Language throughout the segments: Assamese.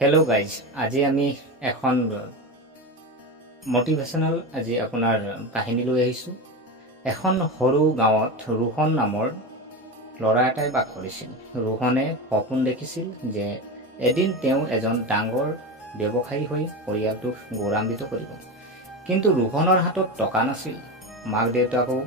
हेलो गाइज আজি আমি এখন মোটিভেশনাল আজি আপোনাৰ কাহিনী লৈ আহিছো। এখন সৰু গাঁৱত ৰোহন নামৰ ল'ৰা এটাই বাস কৰিছিল। ৰোহনে সপোন দেখিছিল যে এদিন তেওঁ এজন ডাঙৰ ব্যৱসায়ী হৈ পৰিয়ালটোক গৌৰৱান্বিত কৰিব। কিন্তু ৰোহনৰ হাতত টকা নাছিল, মাক দেউতাকো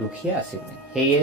দুখীয়া আছিল। সেয়ে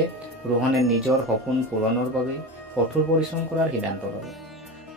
ৰোহনে নিজৰ সপোন পূৰণৰ বাবে কঠোৰ পৰিশ্ৰম কৰাৰ সিদ্ধান্ত ল'লে।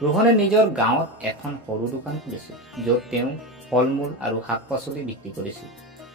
ৰোহনে নিজৰ গাঁৱত এখন সৰু দোকান খুলিছিল, য'ত তেওঁ ফল মূল আৰু শাক পাচলি বিক্ৰী কৰিছিল।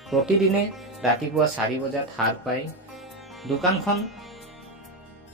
প্ৰতিদিনে ৰাতিপুৱা 4 বজাত সাৰ পাই দোকানখন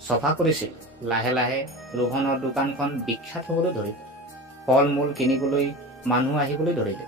চফা কৰিছিল। লাহে লাহে ৰোহনৰ দোকানখন বিখ্যাত হ'বলৈ ধৰিলে। ফল মূল কিনিবলৈ মানুহ আহিবলৈ ধৰিলে।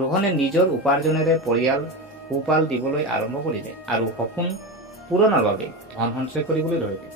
ৰোহনে নিজৰ উপাৰ্জনেৰে পৰিয়াল পোহপাল দিবলৈ আৰম্ভ কৰিলে আৰু সপোন পূৰণৰ বাবে ধন সঞ্চয় কৰিবলৈ ধৰিলে।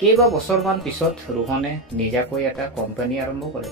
কেইবা বছৰমান পিছত ৰোহনে নিজাকৈ এটা কোম্পানী আৰম্ভ কৰে,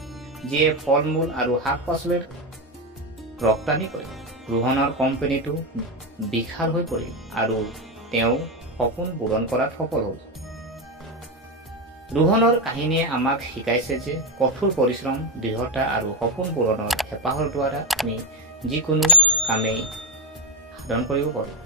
যিয়ে ফল মূল আৰু শাক পাচলিৰ ৰপ্তানি কৰে। ৰোহনৰ কোম্পানীটো বিশাল হৈ পৰিল আৰু তেওঁ সপোন পূৰণ কৰাত সফল হ'ল। ৰোহনৰ কাহিনীয়ে আমাক শিকাইছে যে কঠোৰ পৰিশ্ৰম, দৃঢ়তা আৰু সপোন পূৰণৰ হেঁপাহৰ দ্বাৰা আমি যিকোনো কামেই সাধন কৰিব পাৰোঁ।